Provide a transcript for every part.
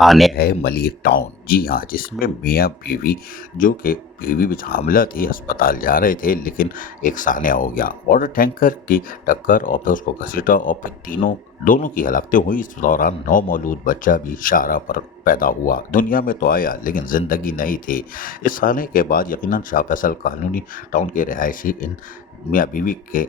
आने है मलिर टाउन। जी हाँ, जिसमें मियाँ बीवी जो कि बीवी भी हामिला थी, अस्पताल जा रहे थे लेकिन एक सान्या हो गया। वाटर टैंकर की टक्कर और फिर उसको घसीटा और फिर दोनों की हलाकतें हुई। इस दौरान नवमौलूद बच्चा भी शाहराह पर पैदा हुआ। दुनिया में तो आया लेकिन ज़िंदगी नहीं थी। इस सान्ये के बाद यकीनन शाह फैसल कॉलोनी टाउन के रहायशी इन मियाँ बीवी के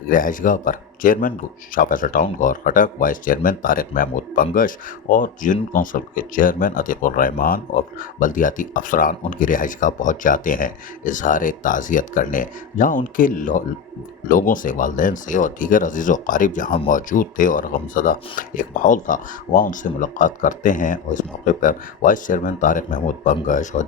रिहाइशगाह पर चेयरमैन शाह फैसल टाउन गौर खटक, वाइस चेयरमैन तारिक महमूद पंगश और यूनियन काउंसिल के चेयरमैन अतीकुर रहमान और बल्दियाती अफसरान उनकी रिहाइशगाह पहुँच जाते हैं इजहार ताज़ियत करने। जहाँ उनके लोगों से, वालदैन से और दीगर अजीज़ व क़ारिब जहाँ मौजूद थे और गमज़दा एक माहौल था, वहाँ उनसे मुलाकात करते हैं। और इस मौके पर वाइस चेयरमैन तारिक महमूद पंगश और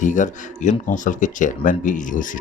दीगर यूनियन काउंसिल के चेयरमैन भी यूसी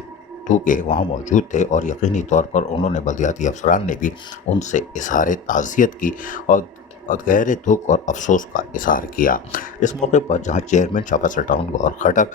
2 के वहाँ मौजूद थे और यकीनी तौर पर उन्होंने बल्दियाती अफसरान ने भी उनसे इजहार ताज़ियत की और गहरे दुख और अफसोस का इजहार किया। इस मौके पर जहाँ चेयरमैन शाह फैसल टाउन गौर खटक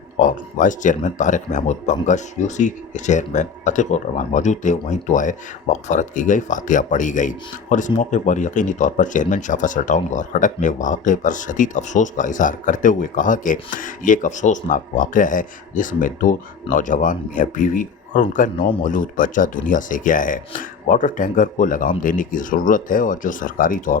और vice chairman Tariq Mehmood Bangash, UC के चेयरमैन अतीकुर रहमान मौजूद थे, वहीं दुआए मग़फ़रत की गई, फातिहा पढ़ी गई। और इस मौके पर यकीनी तौर पर चेयरमैन शाह फैसल टाउन गौर खटक ने वाक़े पर शदीद अफसोस का इजहार करते हुए कहा कि ये एक अफसोसनाक वाक़या है जिसमें 2 नौजवान मियाँ बीवी और उनका नवमौलूद बच्चा दुनिया से गया है। वाटर टैंकर को लगाम देने की ज़रूरत है और जो सरकारी तौर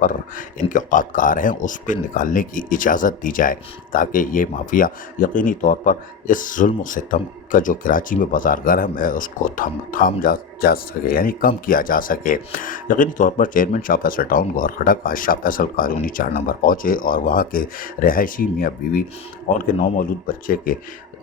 पर इनके औकातकार हैं उस पे निकालने की इजाज़त दी जाए ताकि ये माफिया यकीनी तौर पर इस जुल्म व सितम का जो कराची में बाजार गर्म है उसको थाम जा सके, यानी कम किया जा सके। यकीनी तौर पर चेयरमैन शाह फैसल टाउन गौर खटक आज शाह फैसल कॉलोनी 4 नंबर पहुँचे और वहाँ के रहायशी मियाँ बीवी और उनके नवमौलूद बच्चे के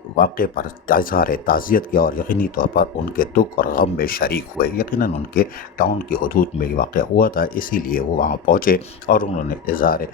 वाक़े पर इज़हार ताज़ियत किया और यकीनी तौर पर उनके दुख और गम में शरीक हुए। यकीनन उनके टाउन की हदूद में ये वाक़या हुआ था, इसीलिए वो वहाँ पहुँचे और उन्होंने इज़हार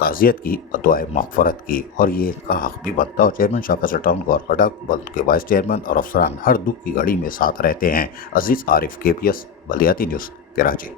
ताज़ियत की और दुआए मग़फ़रत की और ये इनका हक़ भी बनता है। और चेयरमैन शाह फैसल टाउन गौर खटक, बल्कि के वाइस चेयरमैन और अफसरान हर दुख की घड़ी में साथ रहते हैं। अज़ीज़ आरिफ, KPS बल्दियाती न्यूज़, कराची।